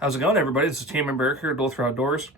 How's it going, everybody? This is Cameron Burke here at Dulthor Outdoors.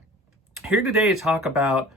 Here today to talk about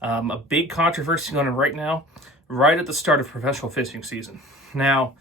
a big controversy going on right now, right at the start of professional fishing season. Now,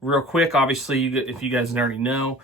real quick, obviously, if you guys already know,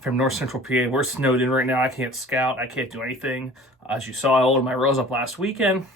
from North Central PA, we're snowed in right now. I can't scout. I can't do anything. As you saw, I loaded my rows up last weekend.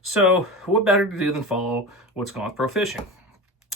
So, what better to do than follow what's going on with pro fishing?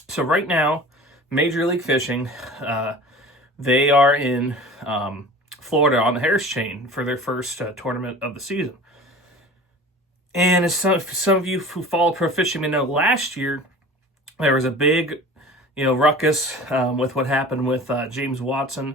So, right now, Major League Fishing, they are in Florida on the Harris Chain for their first tournament of the season. And as some of you who follow pro fishing may know, last year there was a big, ruckus with what happened with James Watson,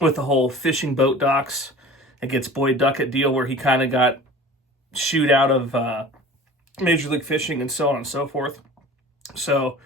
with the whole fishing boat docks against Boyd Duckett deal, where he kind of got shooed out of Major League Fishing and so on and so forth. So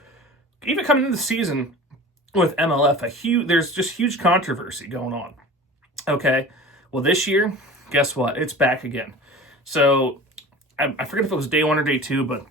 even coming into the season with MLF, there's just huge controversy going on. Okay, well this year, guess what? It's back again. So I forget if it was day one or day two, but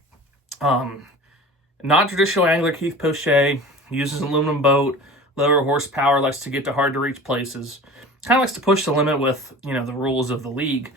non-traditional angler Keith Poitras uses an aluminum boat, lower horsepower, likes to get to hard to reach places. Kind of likes to push the limit with the rules of the league.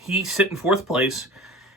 He's sitting fourth place,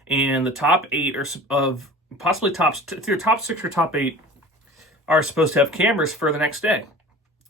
and the top eight of possibly either top six or top eight are supposed to have cameras for the next day.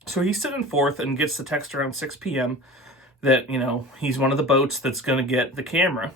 So he's sitting fourth and gets the text around 6 p.m. that, he's one of the boats that's going to get the camera.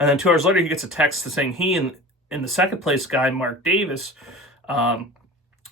And then 2 hours later, he gets a text saying he and the second place guy, Mark Davis, are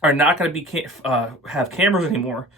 not going to have cameras anymore,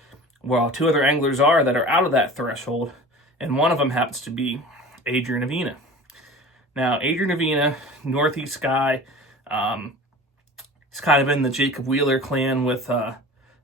while 2 other anglers are that are out of that threshold, and one of them happens to be Adrian Avena. Now, Adrian Avena, Northeast guy, he's kind of in the Jacob Wheeler clan with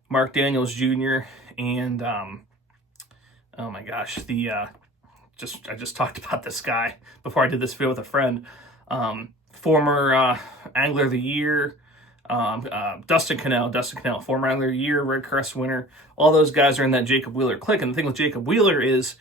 Mark Daniels Jr. and oh my gosh, I just talked about this guy before I did this video with a friend. Former Angler of the Year, Dustin Cannell, former Angler of the Year, Red Crest winner. All those guys are in that Jacob Wheeler clique. And the thing with Jacob Wheeler is,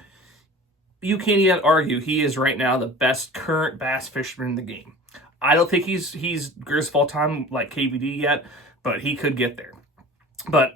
you can't yet argue he is right now the best current bass fisherman in the game. I don't think he's Grizz all-time like KVD yet, but he could get there. But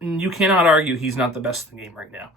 you cannot argue he's not the best in the game right now.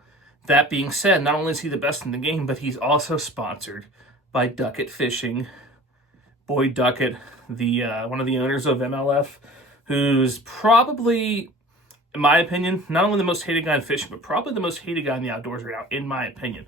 That being said, not only is he the best in the game, but he's also sponsored by Duckett Fishing. Boyd Duckett, the one of the owners of MLF, who's probably, in my opinion, not only the most hated guy in fishing, but probably the most hated guy in the outdoors right now, in my opinion.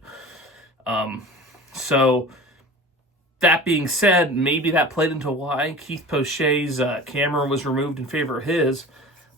So that being said, maybe that played into why Keith Poitras' camera was removed in favor of his.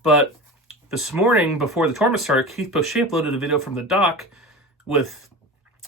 But this morning, before the tournament started, Keith Poitras uploaded a video from the dock with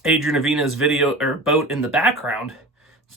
Adrian Avena's boat in the background,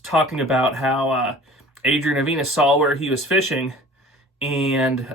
talking about how Adrian Avena saw where he was fishing and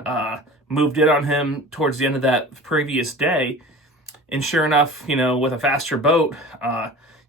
moved in on him towards the end of that previous day. And sure enough, with a faster boat,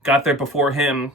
got there before him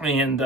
and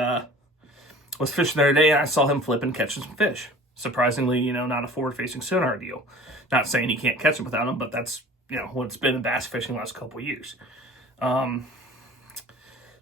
was fishing there today, and I saw him flipping, catching some fish. Surprisingly, not a forward-facing sonar deal. Not saying he can't catch them without them, but that's, what it's been in bass fishing the last couple of years.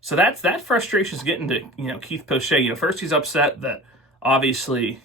So that frustration is getting to, Keith Poitras. First he's upset that, obviously,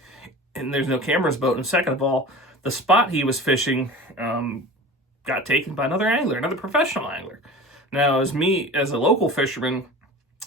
and there's no cameras boat, and second of all, the spot he was fishing got taken by another angler, another professional angler. Now, as a local fisherman,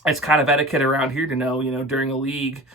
it's kind of etiquette around here to know, during a league,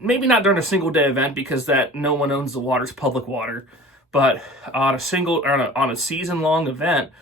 maybe not during a single day event because that no one owns the water, it's public water, but on a season long event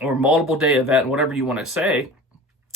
or multiple day event, whatever you want to say,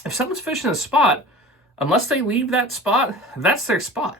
if someone's fishing a spot, unless they leave that spot, that's their spot.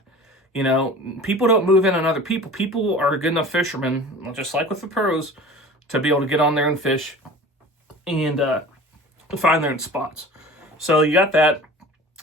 People don't move in on other people. People are good enough fishermen, just like with the pros, to be able to get on there and fish and find their own spots. So you got that.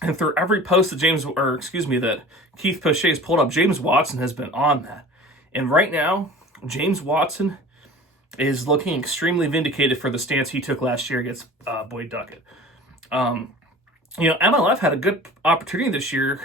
And through every post that that Keith Poitras has pulled up, James Watson has been on that. And right now, James Watson is looking extremely vindicated for the stance he took last year against Boyd Duckett. MLF had a good opportunity this year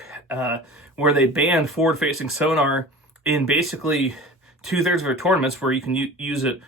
where they banned forward-facing sonar in basically 2/3 of their tournaments, where you can use it.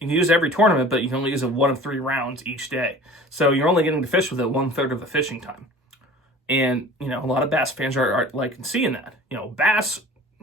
You can use every tournament, but you can only use it 1 of 3 rounds each day. So you're only getting to fish with it 1/3 of the fishing time. And, a lot of bass fans are like seeing that. Bass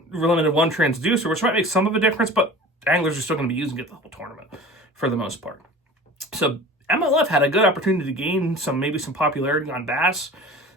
limited 1 transducer, which might make some of a difference, but anglers are still going to be using it the whole tournament. for the most part. So MLF had a good opportunity to gain maybe some popularity on bass.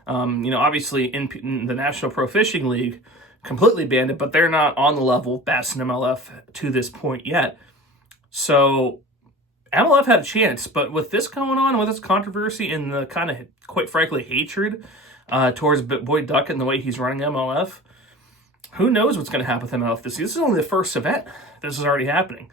Obviously in the National Pro Fishing League, completely banned it, but they're not on the level of bass and MLF to this point yet. So MLF had a chance, but with this going on, with this controversy and the kind of, quite frankly, hatred towards Boyd Duckett and the way he's running MLF, who knows what's going to happen with MLF this year? This is only the first event. This is already happening.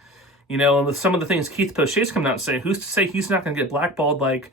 And with some of the things Keith Poitras coming out and saying, who's to say he's not going to get blackballed like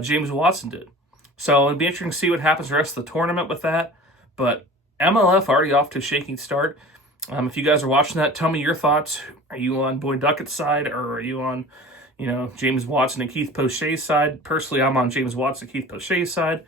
James Watson did? So it'll be interesting to see what happens the rest of the tournament with that. But MLF already off to a shaking start. If you guys are watching that, tell me your thoughts. Are you on Boyd Duckett's side, or are you on, James Watson and Keith Poitras' side? Personally, I'm on James Watson and Keith Poitras' side.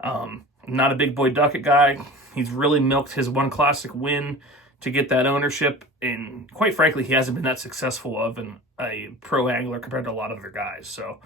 I'm not a big Boyd Duckett guy. He's really milked his one classic win to get that ownership, and quite frankly, he hasn't been that successful of a pro angler compared to a lot of other guys. So,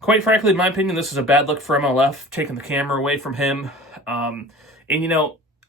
quite frankly, in my opinion, this is a bad look for MLF, taking the camera away from him. I'm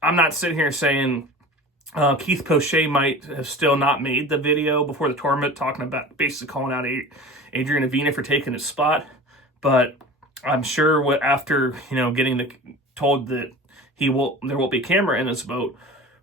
not sitting here saying Keith Poche might have still not made the video before the tournament, talking about basically calling out Adrian Avena for taking his spot. But I'm sure after getting told that there won't be a camera in this boat,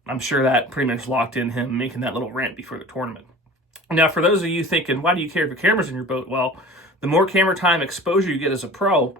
I'm sure that pretty much locked in him making that little rant before the tournament. Now, for those of you thinking, why do you care if the camera's in your boat? Well, the more camera time exposure you get as a pro,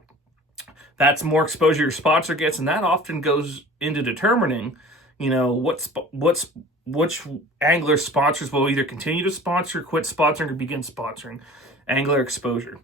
that's more exposure your sponsor gets, and that often goes into determining, which angler sponsors will either continue to sponsor, quit sponsoring, or begin sponsoring angler exposure.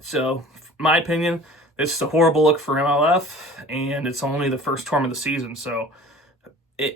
So, in my opinion, this is a horrible look for MLF, and it's only the first tournament of the season, so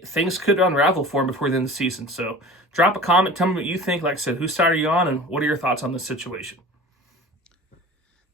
things could unravel for him before the end of the season. So, drop a comment, tell me what you think. Like I said, whose side are you on, and what are your thoughts on this situation?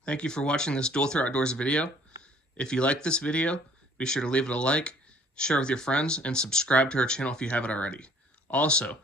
Thank you for watching this Dual Throw Outdoors video. If you like this video, be sure to leave it a like, share with your friends, and subscribe to our channel if you haven't already. Also,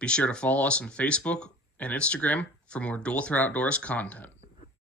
be sure to follow us on Facebook and Instagram for more Dual Throw Outdoors content.